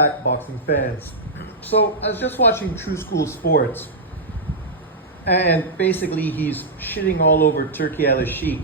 back, boxing fans. So I was just watching True School Sports, and basically he's shitting all over Turki Al-Sheikh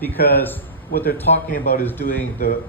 because what they're talking about is doing the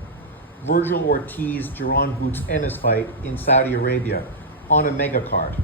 Virgil Ortiz, Jaron Boots Ennis fight in Saudi Arabia on a mega card,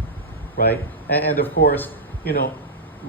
right? And of course, you know,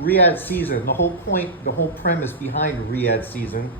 Riyadh season, the whole point, the whole premise behind Riyadh season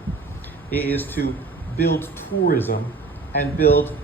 is to build tourism and build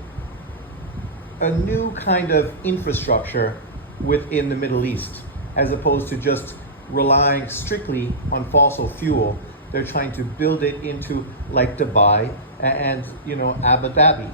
a new kind of infrastructure within the Middle East, as opposed to just relying strictly on fossil fuel. They're trying to build it into like Dubai and you know Abu Dhabi.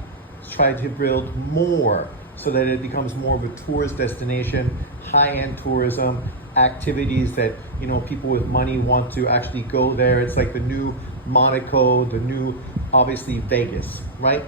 Try to build more so that it becomes more of a tourist destination, high-end tourism, activities that you know people with money want to actually go there. It's like the new Monaco, the new obviously Vegas, right?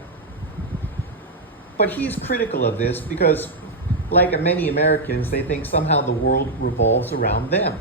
But he's critical of this because, like many Americans, they think somehow the world revolves around them,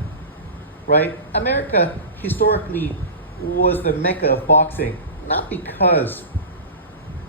right? America historically was the mecca of boxing, not because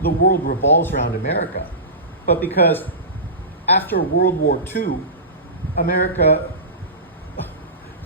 the world revolves around America, but because after World War II, America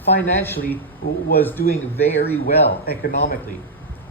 financially was doing very well economically,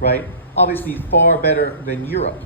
right? Obviously far better than Europe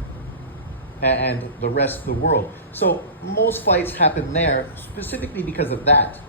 and the rest of the world. So most fights happen there specifically because of that.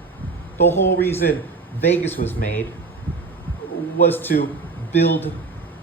The whole reason Vegas was made was to build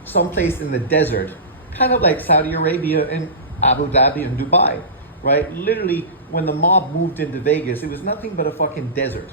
someplace in the desert, kind of like Saudi Arabia and Abu Dhabi and Dubai, right? Literally, when the mob moved into Vegas, it was nothing but a fucking desert.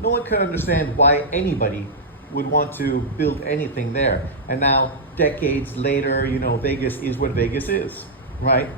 No one could understand why anybody would want to build anything there. And now, decades later, you know, Vegas is what Vegas is, right?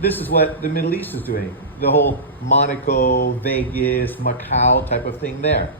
This is what the Middle East is doing. The whole Monaco, Vegas, Macau type of thing there.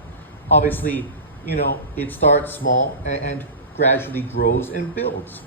Obviously, you know, it starts small and gradually grows and builds.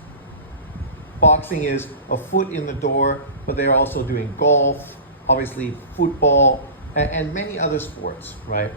Boxing is a foot in the door, but they're also doing golf, obviously football, and many other sports, right?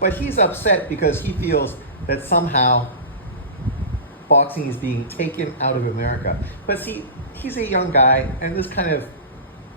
But he's upset because he feels that somehow boxing is being taken out of America. But see, he's a young guy, and this kind of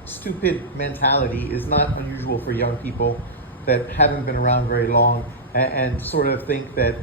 stupid mentality is not unusual for young people that haven't been around very long and sort of think that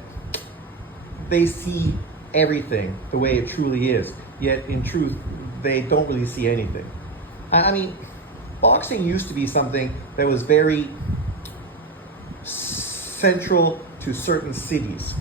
they see everything the way it truly is, yet in truth they don't really see anything. I mean, boxing used to be something that was very central to certain cities,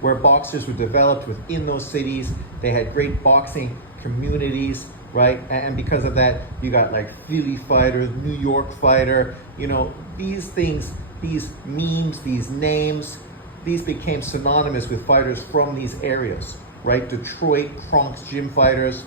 where boxers were developed within those cities. They had great boxing communities, right? And because of that, you got like Philly fighter, New York fighter, you know, these things, these memes, these names, these became synonymous with fighters from these areas, right? Detroit, Kronk's gym fighters.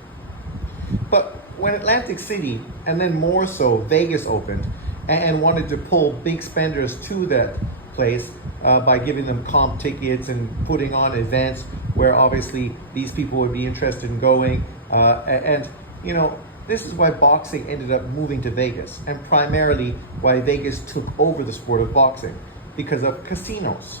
But when Atlantic City, and then more so Vegas opened and wanted to pull big spenders to that place by giving them comp tickets and putting on events where obviously these people would be interested in going. And you know, this is why boxing ended up moving to Vegas, and primarily why Vegas took over the sport of boxing, because of casinos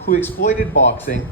who exploited boxing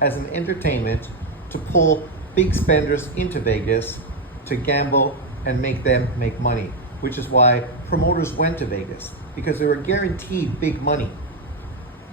as an entertainment to pull big spenders into Vegas to gamble and make them make money, which is why promoters went to Vegas, because they were guaranteed big money,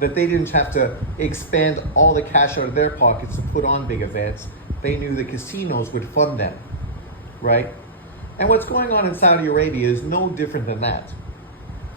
that they didn't have to expend all the cash out of their pockets to put on big events. They knew the casinos would fund them, right? And what's going on in Saudi Arabia is no different than that,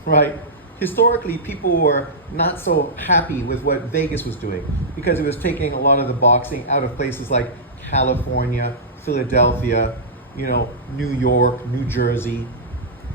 right? Historically, people were not so happy with what Vegas was doing because it was taking a lot of the boxing out of places like California, Philadelphia, you know, New York, New Jersey,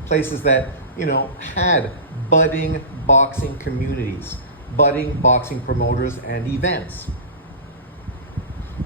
places that, you know, had budding boxing communities, budding boxing promoters and events.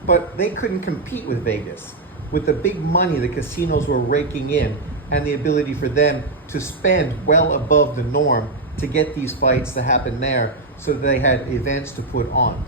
But they couldn't compete with Vegas, with the big money the casinos were raking in and the ability for them to spend well above the norm to get these fights to happen there so that they had events to put on.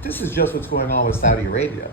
This is just what's going on with Saudi Arabia.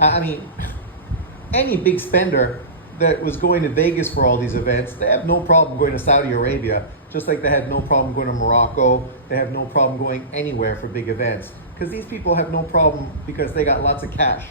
I mean, any big spender that was going to Vegas for all these events, they have no problem going to Saudi Arabia, just like they had no problem going to Morocco. They have no problem going anywhere for big events, because these people have no problem because they got lots of cash.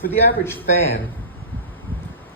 For the average fan,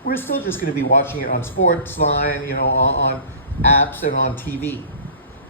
we're still just going to be watching it on Sportsline, on apps and on TV.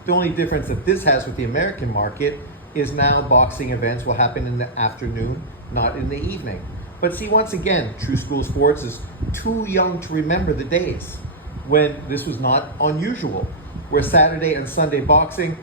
The only difference that this has with the American market is now boxing events will happen in the afternoon, not in the evening. But see, once again, True School Sports is too young to remember the days when this was not unusual, where Saturday and Sunday boxing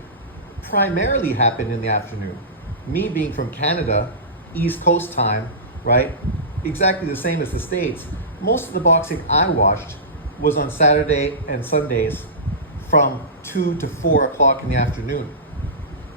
primarily happened in the afternoon. Me being from Canada, East Coast time, right? Exactly the same as the States. Most of the boxing I watched was on Saturday and Sundays from 2 to 4 o'clock in the afternoon,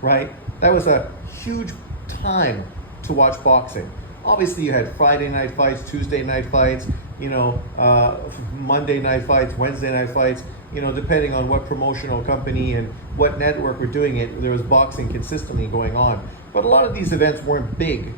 right? That was a huge time to watch boxing. Obviously, you had Friday night fights, Tuesday night fights, Monday night fights, Wednesday night fights, depending on what promotional company and what network were doing it, there was boxing consistently going on. But a lot of these events weren't big.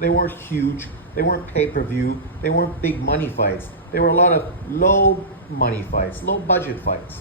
They weren't huge. They weren't pay-per-view. They weren't big money fights. They were a lot of low money fights, low budget fights,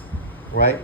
right?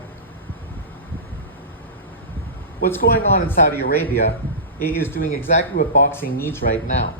What's going on in Saudi Arabia is doing exactly what boxing needs right now,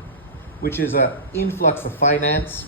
which is an influx of finance,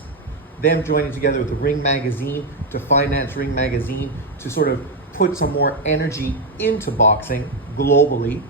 them joining together with the Ring Magazine to finance Ring Magazine to sort of put some more energy into boxing globally,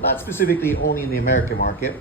not specifically only in the American market.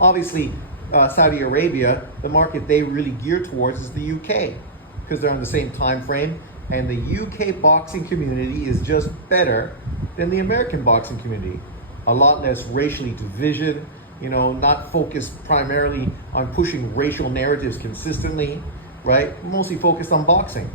Obviously, Saudi Arabia, the market they really gear towards is the UK because they're on the same time frame, and the UK boxing community is just better than the American boxing community. A lot less racially division, not focused primarily on pushing racial narratives consistently, right? Mostly focused on boxing.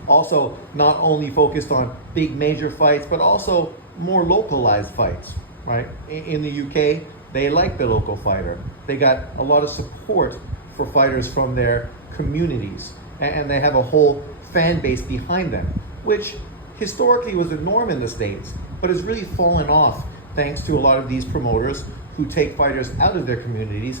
Also, not only focused on big major fights, but also more localized fights, right? In the UK, they like the local fighter. They got a lot of support for fighters from their communities, and they have a whole fan base behind them, which historically was the norm in the States, but has really fallen off thanks to a lot of these promoters who take fighters out of their communities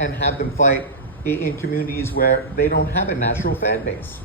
and have them fight in communities where they don't have a natural fan base.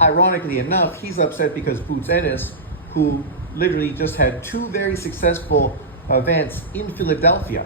Ironically enough, he's upset because Boots Ennis, who literally just had 2 very successful events in Philadelphia.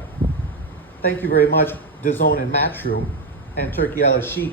Thank you very much, DAZN and Matchroom and Turki Al Sheikh,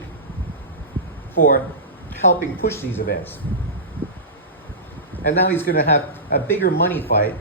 for helping push these events. And now he's going to have a bigger money fight,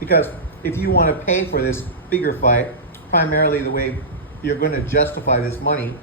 because if you want to pay for this bigger fight, primarily the way you're going to justify this money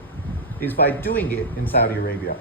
is by doing it in Saudi Arabia.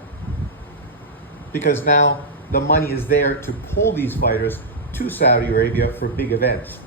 Because now the money is there to pull these fighters to Saudi Arabia for big events.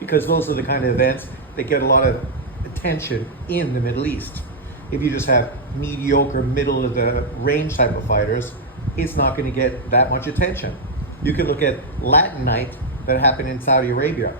Because those are the kind of events that get a lot of attention in the Middle East. If you just have mediocre, middle of the range type of fighters, it's not going to get that much attention. You can look at Latin Night that happened in Saudi Arabia.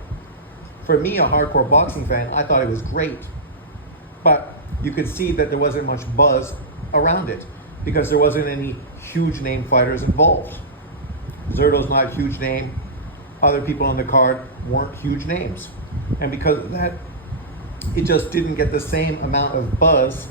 For me, a hardcore boxing fan, I thought it was great. But you could see that there wasn't much buzz around it because there wasn't any huge name fighters involved. Zerto's not a huge name. Other people on the card weren't huge names. And because of that, it just didn't get the same amount of buzz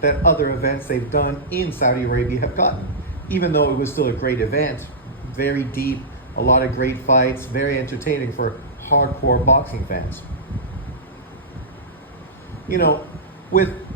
that other events they've done in Saudi Arabia have gotten. Even though it was still a great event, very deep, a lot of great fights, very entertaining for hardcore boxing fans. With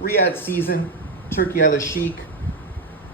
Riyadh Season, Turki Al Sheikh,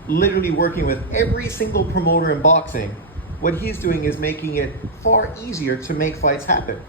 literally working with every single promoter in boxing, what he's doing is making it far easier to make fights happen.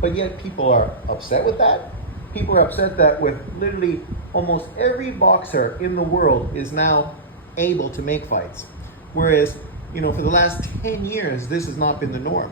But yet people are upset with that. People are upset that with literally almost every boxer in the world is now able to make fights. Whereas, for the last 10 years, this has not been the norm.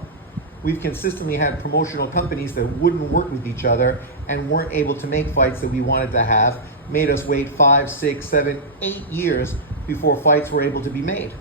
We've consistently had promotional companies that wouldn't work with each other and weren't able to make fights that we wanted to have, made us wait 5, 6, 7, 8 years before fights were able to be made.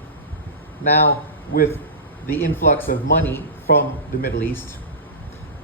Now, with the influx of money from the Middle East,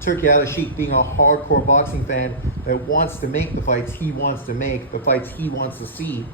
Turki Al Sheikh being a hardcore boxing fan that wants to make the fights he wants to make, the fights he wants to see,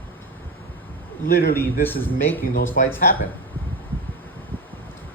literally this is making those fights happen.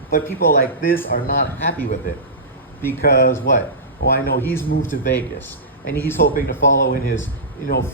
But people like this are not happy with it because what? Oh, I know he's moved to Vegas and he's hoping to follow in his,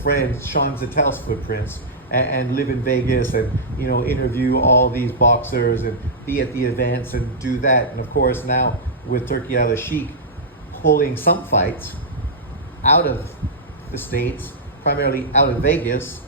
friend Sean Zettel's footprints and live in Vegas and, interview all these boxers and be at the events and do that. And of course now with Turki Al Sheikh pulling some fights out of the States, primarily out of Vegas,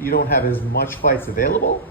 you don't have as much fights available,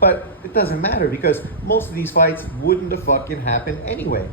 but it doesn't matter because most of these fights wouldn't have fucking happened anyway.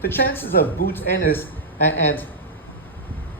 The chances of Boots Ennis and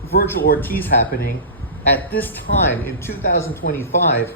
Virgil Ortiz happening at this time in 2025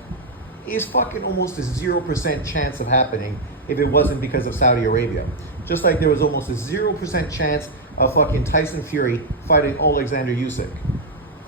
is fucking almost a 0% chance of happening if it wasn't because of Saudi Arabia. Just like there was almost a 0% chance of fucking Tyson Fury fighting Alexander Usyk,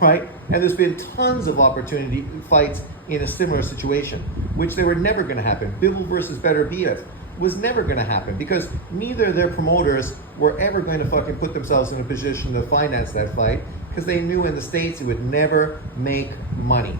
right? And there's been tons of opportunity fights in a similar situation, which they were never going to happen. Bivol versus Beterbiev was never going to happen because neither of their promoters were ever going to fucking put themselves in a position to finance that fight because they knew in the States it would never make money.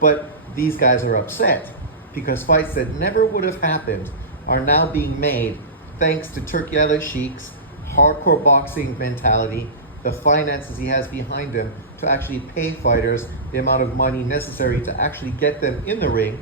But these guys are upset because fights that never would have happened are now being made thanks to Turki Al Sheikh's hardcore boxing mentality, the finances he has behind him to actually pay fighters the amount of money necessary to actually get them in the ring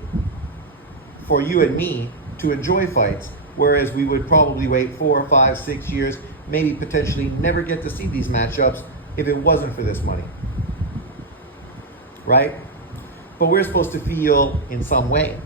for you and me to enjoy fights, whereas we would probably wait 4, 5, 6 years, maybe potentially never get to see these matchups if it wasn't for this money, right? But we're supposed to feel in some way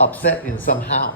upset in somehow.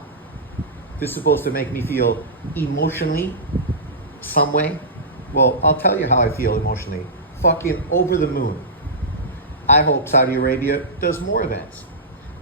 This is supposed to make me feel emotionally some way. Well, I'll tell you how I feel emotionally. Fucking over the moon. I hope Saudi Arabia does more events.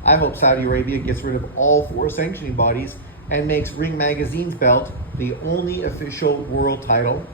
I hope Saudi Arabia gets rid of all 4 sanctioning bodies and makes Ring Magazine's belt the only official world title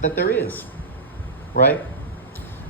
that there is, right?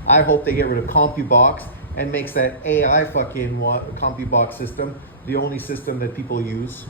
I hope they get rid of CompuBox and makes that AI fucking CompuBox system the only system that people use.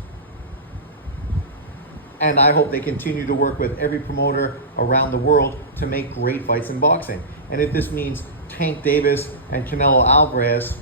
And I hope they continue to work with every promoter around the world to make great fights in boxing. And if this means Tank Davis and Canelo Alvarez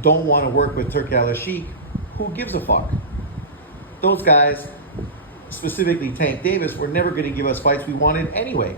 don't want to work with Turki Al Sheikh, who gives a fuck? Those guys, specifically Tank Davis, were never going to give us fights we wanted anyway.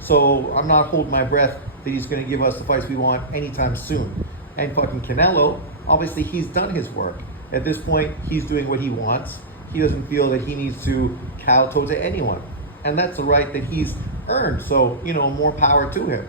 So I'm not holding my breath that he's going to give us the fights we want anytime soon. And fucking Canelo, obviously he's done his work. At this point, he's doing what he wants. He doesn't feel that he needs to kowtow to anyone. And that's the right that he's earned. So, more power to him.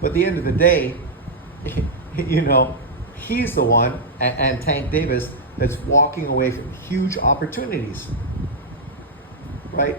But at the end of the day, he's the one, and Tank Davis, that's walking away from huge opportunities. Right?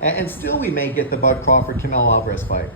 And still we may get the Bud Crawford-Canelo Alvarez fight.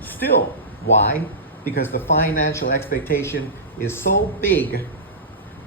Still. Why? Because the financial expectation is so big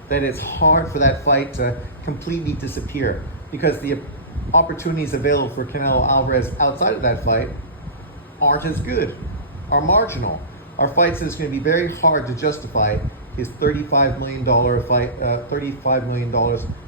that it's hard for that fight to completely disappear because the opportunities available for Canelo Alvarez outside of that fight aren't as good, are marginal. Our fights is going to be very hard to justify his $35 million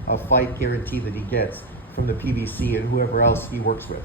of fight guarantee that he gets from the PBC and whoever else he works with.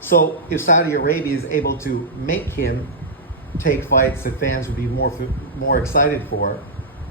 So if Saudi Arabia is able to make him take fights that fans would be more excited for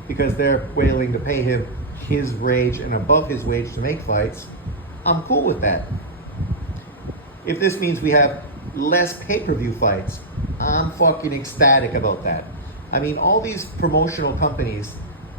because they're willing to pay him his wage and above his wage to make fights, I'm cool with that. If this means we have less pay-per-view fights, I'm fucking ecstatic about that. I mean, all these promotional companies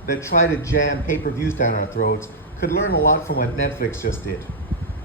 that try to jam pay-per-views down our throats could learn a lot from what Netflix just did,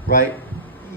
right?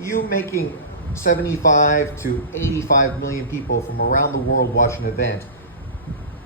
You making 75 to 85 million people from around the world watch an event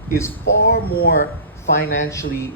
is far more financially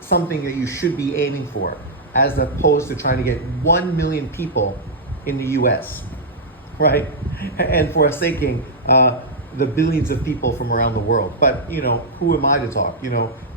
something that you should be aiming for, as opposed to trying to get 1 million people in the US, right? And forsaking the billions of people from around the world. But, who am I to talk?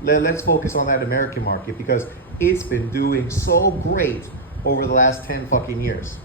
Let's focus on that American market because it's been doing so great over the last 10 fucking years.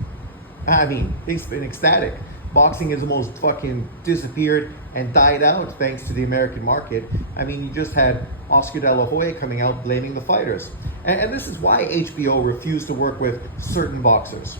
I mean, it's been ecstatic. Boxing has almost fucking disappeared and died out thanks to the American market. I mean, you just had Oscar De La Hoya coming out blaming the fighters. And this is why HBO refused to work with certain boxers.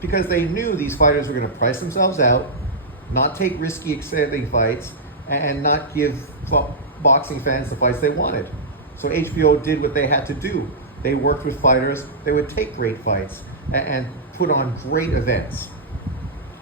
Because they knew these fighters were going to price themselves out, not take risky, exciting fights, and not give boxing fans the fights they wanted. So HBO did what they had to do. They worked with fighters. They would take great fights and put on great events.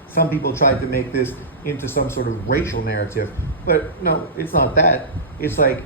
Some people tried to make this into some sort of racial narrative, but no, it's not that. It's like,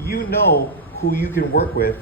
who you can work with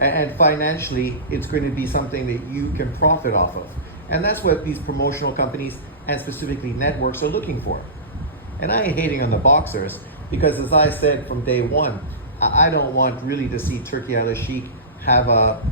And financially, it's going to be something that you can profit off of. And that's what these promotional companies and specifically networks are looking for. And I ain't hating on the boxers because, as I said from day one, I don't want really to see Turki Al-Sheikh have a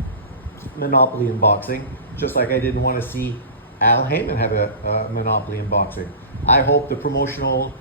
monopoly in boxing, just like I didn't want to see Al Haymon have a monopoly in boxing. I hope the promotional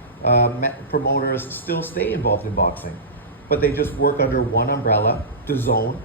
promoters still stay involved in boxing, but they just work under one umbrella, DAZN,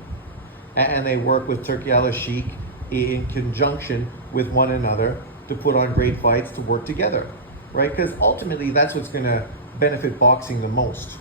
and they work with Turki Al-Sheikh in conjunction with one another to put on great fights, to work together, right? Because ultimately that's what's going to benefit boxing the most.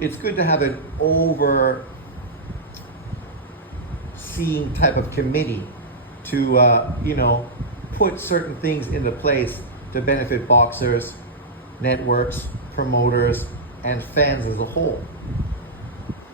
It's good to have an overseeing type of committee to put certain things into place to benefit boxers, networks, promoters, and fans as a whole.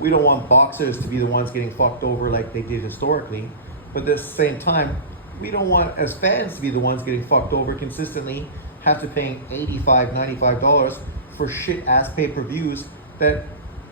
We don't want boxers to be the ones getting fucked over like they did historically, but at the same time, we don't want as fans to be the ones getting fucked over consistently, have to pay $85, $95 for shit ass pay-per-views that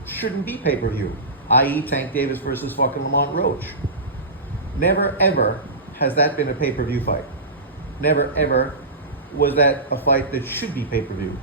shouldn't be pay-per-view, i.e. Tank Davis versus fucking Lamont Roach. Never ever has that been a pay-per-view fight. Never ever was that a fight that should be pay-per-view.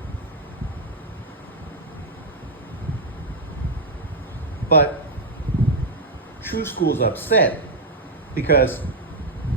But True School's upset because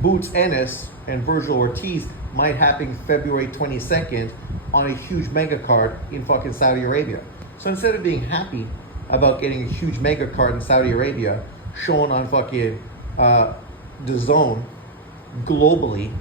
Boots Ennis and Virgil Ortiz might happen February 22nd on a huge mega card in fucking Saudi Arabia. So instead of being happy about getting a huge mega card in Saudi Arabia shown on fucking DAZN globally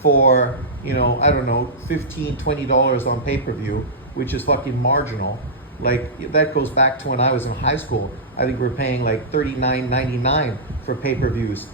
for, $15, $20 on pay-per-view, which is fucking marginal. Like, that goes back to when I was in high school. I think we were paying like $39.99 for pay-per-views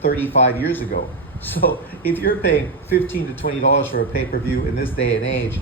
35 years ago. So if you're paying $15 to $20 for a pay-per-view in this day and age,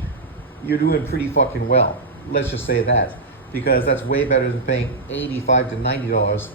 you're doing pretty fucking well. Let's just say that. Because that's way better than paying $85 to $90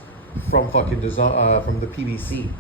from fucking from the PBC.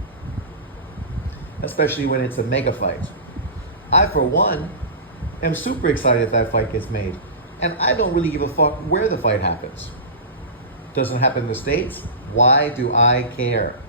Especially when it's a mega fight. I, for one, am super excited if that fight gets made. And I don't really give a fuck where the fight happens. Doesn't happen in the States? Why do I care?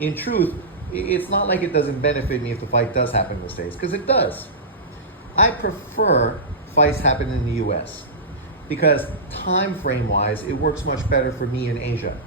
In truth, it's not like it doesn't benefit me if the fight does happen in the States, because it does. I prefer fights happen in the US because time frame wise, it works much better for me in Asia.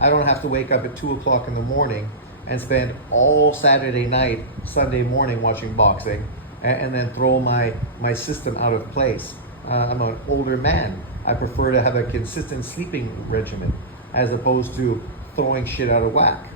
I don't have to wake up at 2 o'clock in the morning and spend all Saturday night, Sunday morning watching boxing and then throw my system out of place. I'm an older man. I prefer to have a consistent sleeping regimen as opposed to throwing shit out of whack.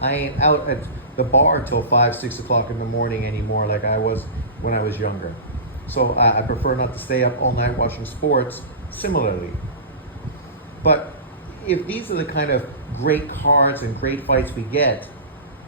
I ain't out at the bar till 5, 6 o'clock in the morning anymore like I was when I was younger. So I prefer not to stay up all night watching sports similarly. But if these are the kind of great cards and great fights we get,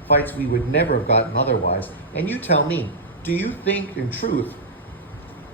fights we would never have gotten otherwise, and you tell me, do you think in truth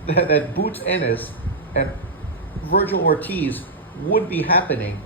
that Boots Ennis and Virgil Ortiz would be happening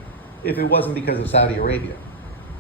if it wasn't because of Saudi Arabia?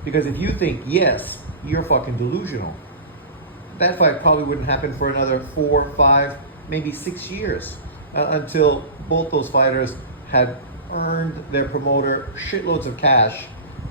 Because if you think yes, you're fucking delusional. That fight probably wouldn't happen for another 4, 5, maybe 6 years until both those fighters had earned their promoter shitloads of cash,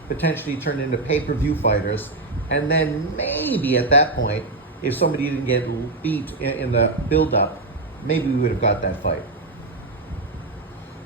potentially turned into pay-per-view fighters, and then maybe at that point, if somebody didn't get beat in the build-up, maybe we would have got that fight.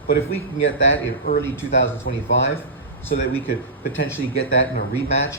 But if we can get that in early 2025, so that we could potentially get that in a rematch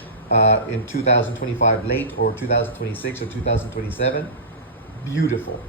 in 2025 late, or 2026 or 2027, beautiful.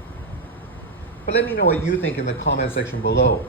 But let me know what you think in the comment section below.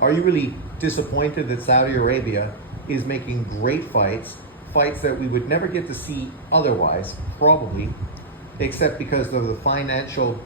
Are you really disappointed that Saudi Arabia is making great fights that we would never get to see otherwise, probably, except because of the financial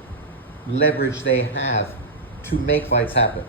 leverage they have to make fights happen?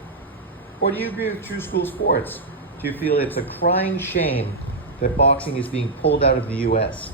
Or do you agree with True School Sports? Do you feel it's a crying shame that boxing is being pulled out of the US?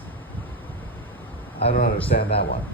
I don't understand that one.